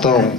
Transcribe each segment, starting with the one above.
کرتا ہوں.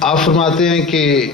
آپ فرماتے ہیں کہ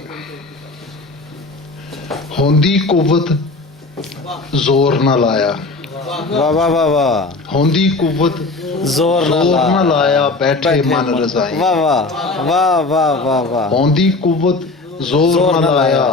ہوندی قوت زور نہ لایا. واہ واہ واہ واہ. ہوندی قوت زور نہ لایا بیٹھے من رضائی. واہ واہ واہ واہ واہ واہ. ہوندی قوت زور نہ لایا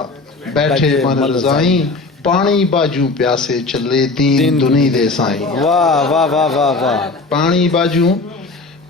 بیٹھے من رضائی. پانی باجو پیاسے چلے دین دنی دے سائیں. واہ واہ واہ واہ واہ. پانی باجو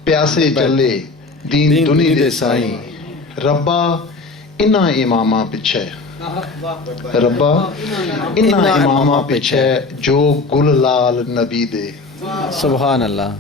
پیاسے چلے دین دنی دے سائیں. ربا انہاں اماماں پچھے ربا انہاں اماماں پچھے جو گل لال نبی دے. سبحان اللہ.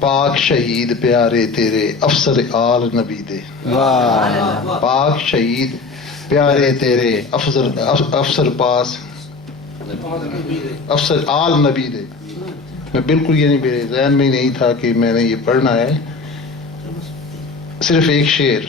پاک شہید پیارے تیرے افسر آل نبی دے. واہ. پاک شہید پیارے تیرے افسر پاس افسر آل نبی دے. میں بالکل یہ نہیں، میرے ذہن میں نہیں تھا کہ میں نے یہ پڑھنا ہے. صرف ایک شعر،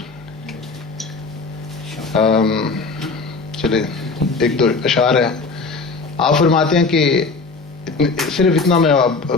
چلے ایک دو اشعار ہیں. آپ فرماتے ہیں کہ صرف اتنا، میں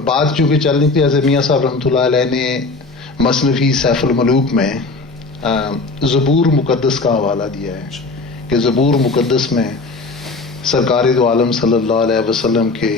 بات چونکہ چل رہی تھی، حضرت میاں صاحب رحمۃ اللہ علیہ نے مثنوی سیف الملوک میں زبور مقدس کا حوالہ دیا ہے کہ زبور مقدس میں سرکار دو عالم صلی اللہ علیہ وسلم کے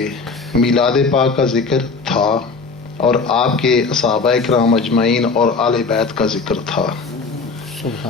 میلاد پاک کا ذکر تھا اور آپ کے صحابہ اکرام اجمعین اور آل بیت کا ذکر تھا.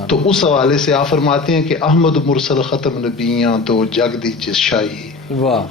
تو اس حوالے سے آپ فرماتے ہیں کہ احمد مرسل ختم نبیاں دو جگ دی جس شاہی. واہ.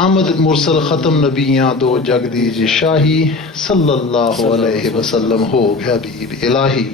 احمد مرسل ختم نبیاں دو جگ دی جس شاہی. صلی اللہ علیہ وسلم ہو حبیب الہی.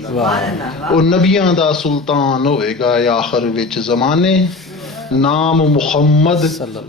او نبیاں دا سلطان ہوئے گا آخر وچ زمانے. نام محمد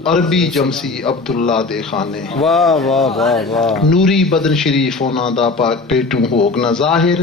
عربی جمسی عبداللہ دے خانے. واہ واہ واہ واہ. نوری بدن شریف ہونا دا پاک پیٹوں ہوگ نہ ظاہر.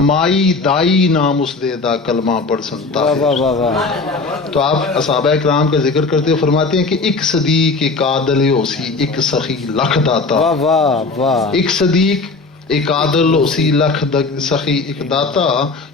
مائی دائی نام اس دے دا کلمہ پڑھ سنتا ہے. واہ واہ واہ. تو آپ صحابہ اکرام کا ذکر کرتے ہوئے فرماتے ہیں کہ ایک صدیق ایک عادل ہوسی ایک سخی لکھ داتا. واہ واہ واہ. ایک صدیق ایک عادل ہوسی لکھ سخی ایک داتا.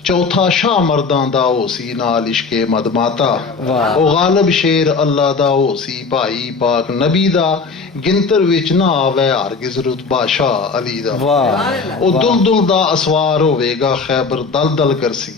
چوتھا شاہ مرداں دا ہوسی نال عشق مدماتا. او غالب شیر اللہ دا ہوسی بھائی پاک نبی دا. گنتر وچ نہ آوے ہرگز رتبہ شاہ علی دا. او دل دل دا اسوار ہوے گا خیبر دل دل کرسی.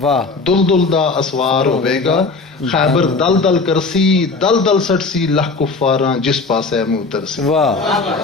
واہ. دل دل دا اسوار ہوے گا خیبر دل دل کرسی. دل دل سٹسی لکھ کفاراں جس پاسے منہ ترسی. واہ.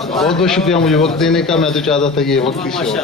بہت بہت شکریہ مجھے وقت دینے کا. میں تو چاہتا تھا یہ وقت ہی سے ہوتا.